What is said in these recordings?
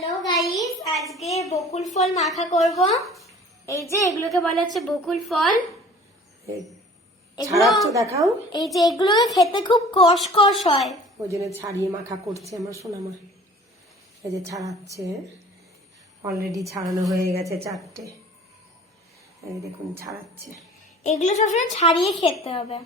Hello guys, আজকে বকুল ফল মাখা করব। এই যে এগুলোকে বলা হচ্ছে বকুল ফল। ছাড়াচ্ছে দেখাও। এই যে এগুলোকে খেতে খুব কষকষ হয়, ওই জন্য ছাড়িয়ে মাখা করছে আমার সোনামা। এই যে ছাড়াচ্ছে, অলরেডি ছাড়ানো হয়ে গেছে 4টে। এই দেখুন ছাড়াচ্ছে। এগুলো সবসময় ছাড়িয়ে খেতে হবে।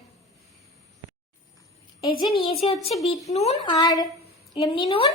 এই যে নিয়েছি হচ্ছে বিট নুন আর এমনি নুন,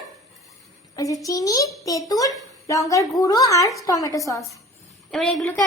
এই যে চিনি, তেঁতুল, লঙ্কার গুঁড়ো আর টমেটো সস। এবার এগুলোকে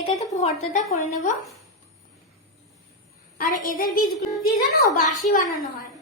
এটাকে ভর্তাটা করে নেব। আর এদের বীজগুলো দিয়ে জানো বাসি বানানো হয়।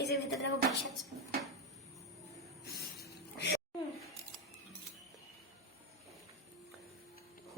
এই যে ভিতরে দেখো বিষ আছে।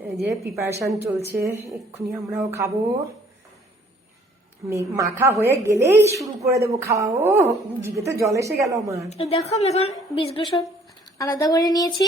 এই যে প্রিপারেশন চলছে, এক্ষুনি আমরাও খাবো। মাখা হয়ে গেলেই শুরু করে দেবো খাওয়া। ও জিভে তো জল এসে গেল আমার। দেখো আমি এখন বীজগুলো সব আলাদা করে নিয়েছি।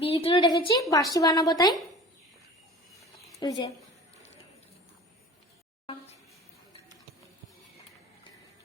বীজগুলো রেখেছি বাসি বানাবো তাই। ওই যে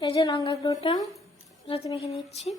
এই যে লঙ্কা গুঁড়োটা যাতে মেখে নিচ্ছি।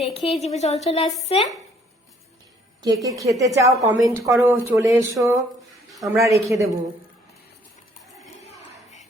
দেখে জিভে জল চলে আসছে। কে কে খেতে চাও কমেন্ট করো, চলে এসো, আমরা রেখে দেব।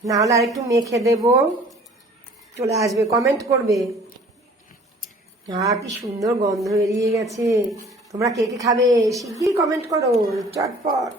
না হলে আরেকটু মেখে দেব, চলে আসবে, কমেন্ট করবে। কি সুন্দর গন্ধ বেরিয়ে গেছে। তোমরা কে কে খাবে শিগগিরই কমেন্ট করো, চটপট।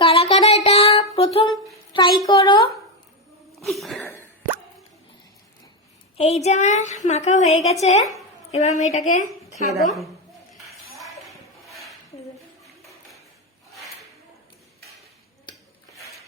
কারা কারা এটা প্রথম ট্রাই করো। এই যে আমার মাখা হয়ে গেছে, এবার আমি এটাকে খাবো।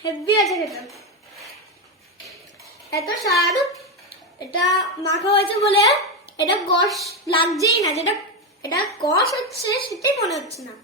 হেভি আছে খেতে, এত স্বাদ। এটা মাখা হয়েছে বলে এটা কষ লাগছেই না, যেটা এটা কষ হচ্ছে সেটাই মনে হচ্ছে না।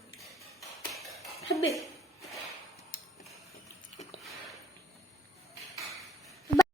হেভি।